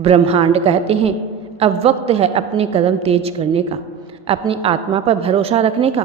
ब्रह्मांड कहते हैं, अब वक्त है अपने कदम तेज करने का, अपनी आत्मा पर भरोसा रखने का,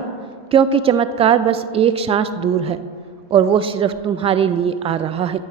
क्योंकि चमत्कार बस एक सांस दूर है और वो सिर्फ तुम्हारे लिए आ रहा है।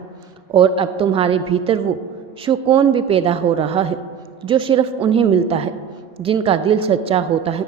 और अब तुम्हारे भीतर वो सुकून भी पैदा हो रहा है जो सिर्फ उन्हें मिलता है जिनका दिल सच्चा होता है।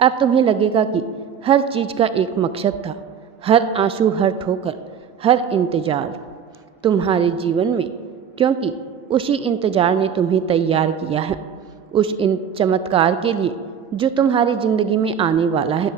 अब तुम्हें लगेगा कि हर चीज़ का एक मकसद था, हर आंसू, हर ठोकर, हर इंतजार तुम्हारे जीवन में, क्योंकि उसी इंतजार ने तुम्हें तैयार किया है उस इन चमत्कार के लिए जो तुम्हारी ज़िंदगी में आने वाला है।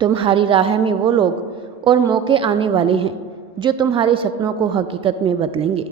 तुम्हारी राह में वो लोग और मौके आने वाले हैं जो तुम्हारे सपनों को हकीकत में बदलेंगे।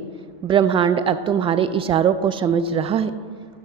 ब्रह्मांड अब तुम्हारे इशारों को समझ रहा है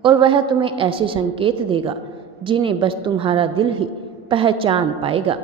और वह तुम्हें ऐसे संकेत देगा जिन्हें बस तुम्हारा दिल ही पहचान पाएगा।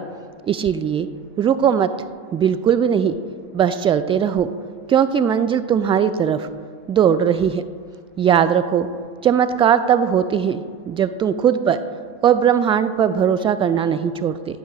इसीलिए रुको मत, बिल्कुल भी नहीं, बस चलते रहो, क्योंकि मंजिल तुम्हारी तरफ दौड़ रही है। याद रखो, चमत्कार तब होते हैं जब तुम खुद पर और ब्रह्मांड पर भरोसा करना नहीं छोड़ते,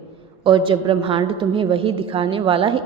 और जब ब्रह्मांड तुम्हें वही दिखाने वाला है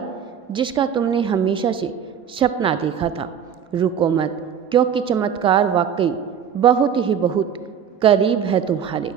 जिसका तुमने हमेशा से सपना देखा था। रुको मत, क्योंकि चमत्कार वाकई बहुत करीब है तुम्हारे।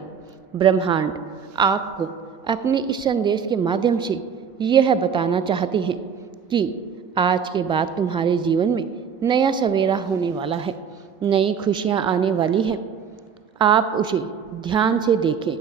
ब्रह्मांड आपको अपने इस संदेश के माध्यम से यह बताना चाहते हैं कि आज के बाद तुम्हारे जीवन में नया सवेरा होने वाला है, नई खुशियाँ आने वाली हैं। आप उसे ध्यान से देखें।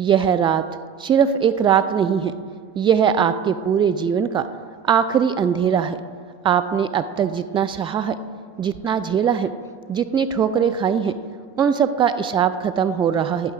यह रात सिर्फ एक रात नहीं है, यह आपके पूरे जीवन का आखिरी अंधेरा है। आपने अब तक जितना सहा है, जितना झेला है, जितनी ठोकरें खाई हैं, उन सब का हिसाब खत्म हो रहा है।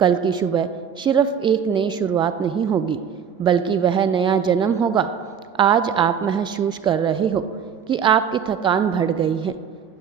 कल की सुबह सिर्फ एक नई शुरुआत नहीं होगी, बल्कि वह नया जन्म होगा। आज आप महसूस कर रहे हो कि आपकी थकान बढ़ गई है,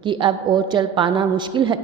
कि अब और चल पाना मुश्किल है,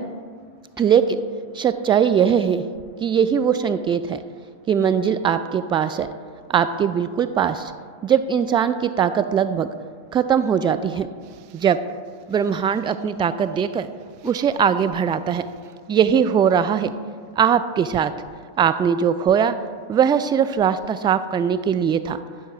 लेकिन सच्चाई यह है कि यही वो संकेत है कि मंजिल आपके पास है, आपके बिल्कुल पास। जब इंसान की ताकत लगभग खत्म हो जाती है, जब ब्रह्मांड अपनी ताकत देकर उसे आगे बढ़ाता है, यही हो रहा है आपके साथ। आपने जो खोया वह सिर्फ रास्ता साफ करने के लिए था।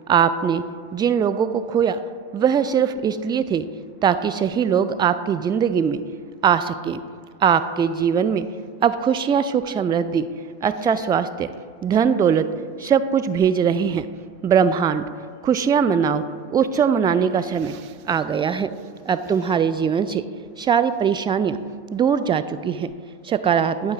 आपने जिन लोगों को खोया वह सिर्फ इसलिए थे ताकि सही लोग आपकी ज़िंदगी में आ सकें। आपके जीवन में अब खुशियाँ, सुख, समृद्धि, अच्छा स्वास्थ्य, धन दौलत सब कुछ भेज रहे हैं। ब्रह्मांड खुशियाँ मनाओ, उत्सव मनाने का समय आ गया है। अब तुम्हारे जीवन से सारी परेशानियाँ दूर जा चुकी हैं। सकारात्मक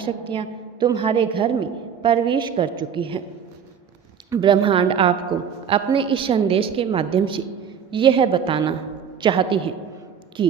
शक्तियाँ तुम्हारे घर में प्रवेश कर चुकी हैं। ब्रह्मांड आपको अपने इस संदेश के माध्यम से यह बताना चाहती हैं कि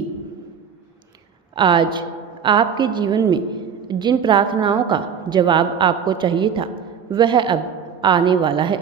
आज आपके जीवन में जिन प्रार्थनाओं का जवाब आपको चाहिए था वह अब आने वाला है।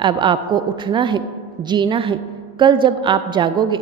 अब आपको उठना है, जीना है। कल जब आप जागोगे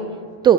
तो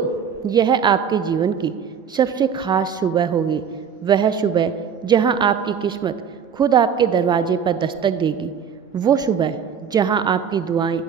यह आपके जीवन की सबसे खास सुबह होगी, वह सुबह जहां आपकी किस्मत खुद आपके दरवाजे पर दस्तक देगी, वो सुबह जहां आपकी दुआएं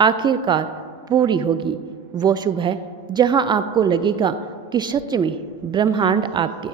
आखिरकार पूरी होगी, वो सुबह जहां आपको लगेगा कि सच में ब्रह्मांड आपके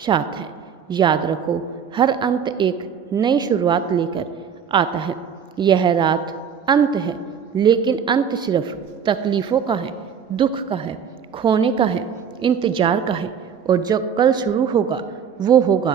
साथ है। याद रखो, हर अंत एक नई शुरुआत लेकर आता है। यह रात अंत है, लेकिन अंत सिर्फ तकलीफ़ों का है, दुख का है, खोने का है, इंतजार का है। और जो कल शुरू होगा वो होगा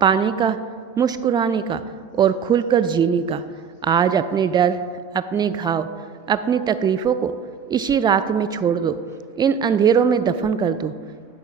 पाने का, मुस्कुराने का और खुलकर जीने का। आज अपने डर, अपने घाव, अपनी तकलीफ़ों को इसी रात में छोड़ दो, इन अंधेरों में दफन कर दो,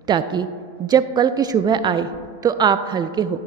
ताकि जब कल की सुबह आए तो आप हल्के हो,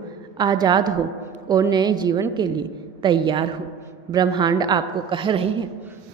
आज़ाद हो और नए जीवन के लिए तैयार हो। ब्रह्मांड आपको कह रहे हैं,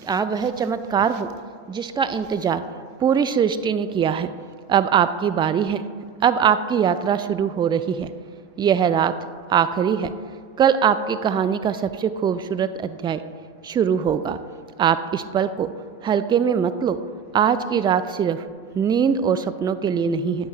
आप वह चमत्कार हो जिसका इंतजार पूरी सृष्टि ने किया है। अब आपकी बारी है, अब आपकी यात्रा शुरू हो रही है। यह रात आखिरी है, कल आपकी कहानी का सबसे खूबसूरत अध्याय शुरू होगा। आप इस पल को हल्के में मत लो। आज की रात सिर्फ नींद और सपनों के लिए नहीं है,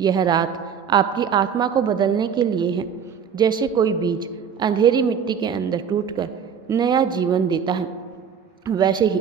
यह रात आपकी आत्मा को बदलने के लिए है। जैसे कोई बीज अंधेरी मिट्टी के अंदर टूटकर नया जीवन देता है, वैसे ही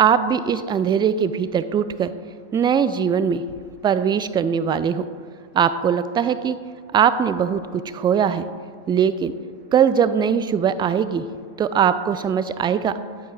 आप भी इस अंधेरे के भीतर टूटकर नए जीवन में प्रवेश करने वाले हो। आपको लगता है कि आपने बहुत कुछ खोया है, लेकिन कल जब नई सुबह आएगी तो आपको समझ आएगा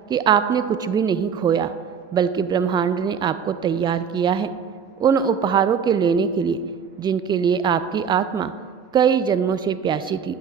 कि आपने कुछ भी नहीं खोया, बल्कि ब्रह्मांड ने आपको तैयार किया है उन उपहारों के लेने के लिए जिनके लिए आपकी आत्मा कई जन्मों से प्यासी थी।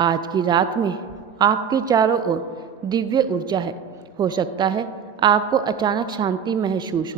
आज की रात में आपके चारों ओर दिव्य ऊर्जा है। हो सकता है आपको अचानक शांति महसूस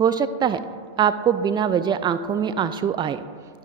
हो सकता है आपको बिना वजह आंखों में आंसू आए,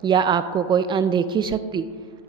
या आपको कोई अनदेखी शक्ति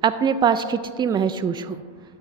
अपने पास खिंचती महसूस हो।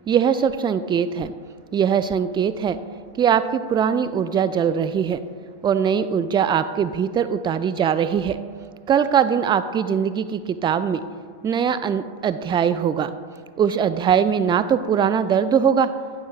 यह सब संकेत है। यह संकेत है कि आपकी पुरानी ऊर्जा जल रही है और नई ऊर्जा आपके भीतर उतारी जा रही है। कल का दिन आपकी ज़िंदगी की किताब में नया अध्याय होगा। उस अध्याय में ना तो पुराना दर्द होगा,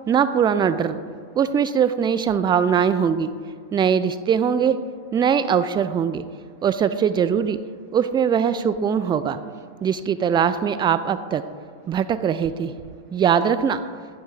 ना पुराना डर। उसमें सिर्फ नई संभावनाएं होंगी, नए रिश्ते होंगे, नए अवसर होंगे, और सबसे ज़रूरी उसमें वह सुकून होगा जिसकी तलाश में आप अब तक भटक रहे थे। याद रखना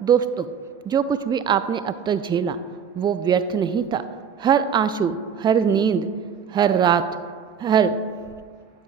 दोस्तों, जो कुछ भी आपने अब तक झेला वो व्यर्थ नहीं था। हर आंसू, हर नींद, हर रात, हर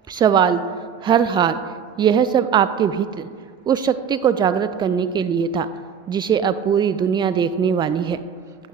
सवाल, हर हार, यह सब आपके भीतर उस शक्ति को जागृत करने के लिए था जिसे अब पूरी दुनिया देखने वाली है।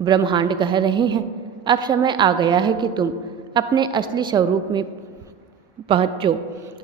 ब्रह्मांड कह रहे हैं अब समय आ गया है कि तुम अपने असली स्वरूप में पहुँचो।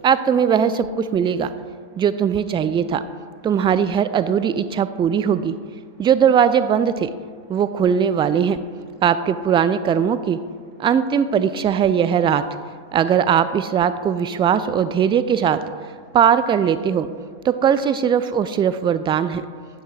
अब तुम्हें वह सब कुछ मिलेगा जो तुम्हें चाहिए था। तुम्हारी हर अधूरी इच्छा पूरी होगी। जो दरवाजे बंद थे वो खुलने वाले हैं। आपके पुराने कर्मों की अंतिम परीक्षा है यह रात। अगर आप इस रात को विश्वास और धैर्य के साथ पार कर लेते हो तो कल से सिर्फ और सिर्फ वरदान है।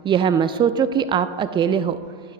यह मत सोचो कि आप अकेले हो।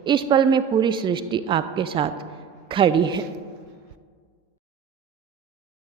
इस पल में पूरी सृष्टि आपके साथ खड़ी है।